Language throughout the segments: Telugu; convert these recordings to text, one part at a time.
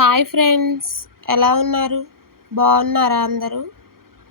హాయ్ ఫ్రెండ్స్, ఎలా ఉన్నారు? బాగున్నారా అందరూ?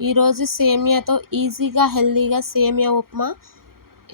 ఈరోజు సేమియాతో ఈజీగా హెల్తీగా సేమియా ఉప్మా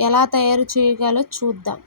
ఎలా తయారు చేయగలో చూద్దాం.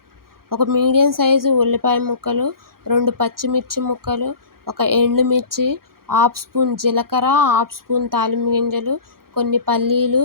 ఒక మీడియం సైజు ఉల్లిపాయ ముక్కలు, 2 పచ్చిమిర్చి ముక్కలు, ఒక ఎండుమిర్చి, హాఫ్ స్పూన్ జీలకర్ర, హాఫ్ స్పూన్ తాలింపు గింజలు, కొన్ని పల్లీలు,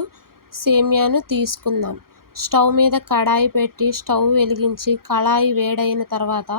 సేమియాను తీసుకుందాం. స్టవ్ మీద కడాయి పెట్టి స్టవ్ వెలిగించి కడాయి వేడైన తర్వాత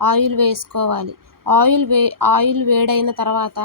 ఆయిల్ వేసుకోవాలి. ఆయిల్ వేడైన తర్వాత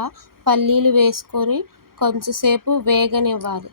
పల్లీలు వేసుకొని కొంచెంసేపు వేగనివ్వాలి.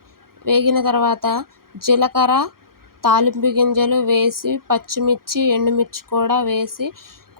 వేగిన తర్వాత జీలకర్ర, తాలింపు గింజలు వేసి పచ్చిమిర్చి, ఎండుమిర్చి కూడా వేసి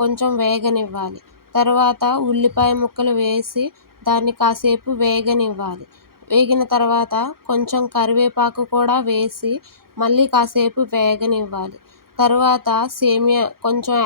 కొంచెం వేగనివ్వాలి. తర్వాత ఉల్లిపాయ ముక్కలు వేసి దాన్ని కాసేపు వేగనివ్వాలి. వేగిన తర్వాత కొంచెం కరివేపాకు కూడా వేసి మళ్ళీ కాసేపు వేగనివ్వాలి. తర్వాత సేమియా కొంచెం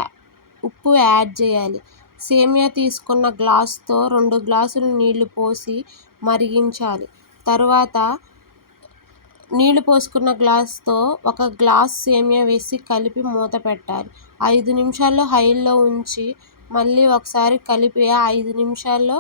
ఉప్పు యాడ్ చేయాలి. సేమియా తీసుకున్న గ్లాసుతో 2 గ్లాసులు నీళ్లు పోసి మరిగించాలి. తరువాత నీళ్లు పోసుకున్న గ్లాసుతో 1 గ్లాస్ సేమియా వేసి కలిపి మూత పెట్టాలి. 5 నిమిషాల్లో హైలో ఉంచి మళ్ళీ ఒకసారి కలిపి 5 నిమిషాల్లో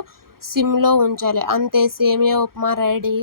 సిమ్లో ఉంచాలి. అంతే, సేమియా ఉప్మా రెడీ.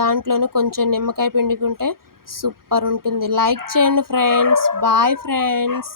దాంట్లోనే కొంచెం నిమ్మకాయ పిండుకుంటే సూపర్ ఉంటుంది. లైక్ చేయండి ఫ్రెండ్స్. Bye friends.